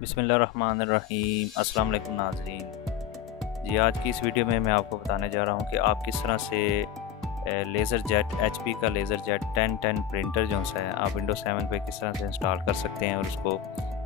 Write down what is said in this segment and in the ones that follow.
बिस्मिल्लाहिर्रहमानिर्रहीम। अस्सलाम वालेकुम नाज़रीन जी। आज की इस वीडियो में मैं आपको बताने जा रहा हूँ कि आप किस तरह से लेज़र जेट एचपी का लेज़र जेट 1010 प्रिंटर जो सा है आप विंडोज़ 7 पे किस तरह से इंस्टॉल कर सकते हैं और उसको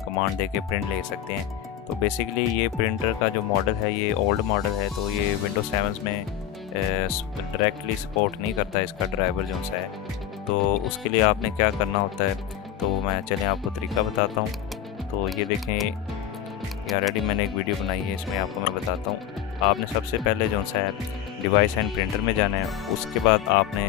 कमांड दे के प्रिंट ले सकते हैं। तो बेसिकली ये प्रिंटर का जो मॉडल है ये ओल्ड मॉडल है, तो ये विंडोज़ 7 में डायरेक्टली सपोर्ट नहीं करता इसका ड्राइवर जो सा है। तो उसके लिए आपने क्या करना होता है, तो मैं चलें आपको तरीका बताता हूँ। तो ये देखें, ये ऑलरेडी मैंने एक वीडियो बनाई है, इसमें आपको मैं बताता हूँ। आपने सबसे पहले जो सा है डिवाइस एंड प्रिंटर में जाना है। उसके बाद आपने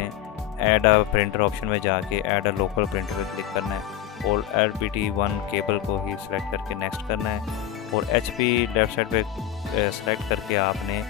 ऐड अ प्रिंटर ऑप्शन में जाके ऐड अ लोकल प्रिंटर पे क्लिक करना है और LPT1 केबल को ही सिलेक्ट करके नेक्स्ट करना है और HP लेफ़्ट साइड पे सेलेक्ट करके आपने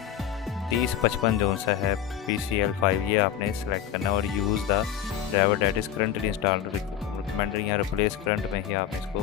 3055 जो सा है PCL5 ये आपने सेलेक्ट करना है और use the driver that is currently installed recommender या रिप्लेस करंट में ही आपने इसको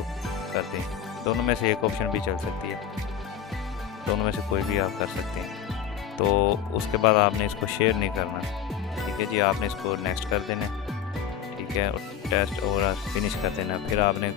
कर दें। दोनों में से एक ऑप्शन भी चल सकती है, दोनों में से कोई भी आप कर सकते हैं। तो उसके बाद आपने इसको शेयर नहीं करना, ठीक है जी। आपने इसको नेक्स्ट कर देना, ठीक है, और टेस्ट और फिनिश कर देना। फिर आपने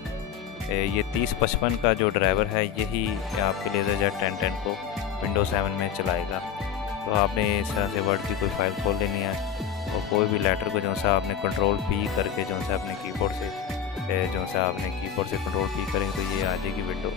ये 3055 का जो ड्राइवर है यही आपके लेज़र जेट 1010 को विंडोज़ 7 में चलाएगा। तो आपने इस तरह से वर्ड की कोई फाइल खोल लेनी है और कोई भी लेटर को जो सा आपने कंट्रोल P करके जो सा अपने कीबोर्ड से जो सा आपने कीबोर्ड से कंट्रोल P करेंगे तो ये आ जाएगी विंडो।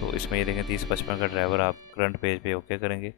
तो इसमें ये देखें 3055 का ड्राइवर आप करंट पेज पे ओके करेंगे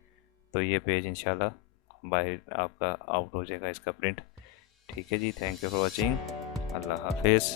तो ये पेज इंशाल्लाह बाहर आपका आउट हो जाएगा इसका प्रिंट। ठीक है जी, थैंक यू फॉर वॉचिंग। अल्लाह हाफिज़।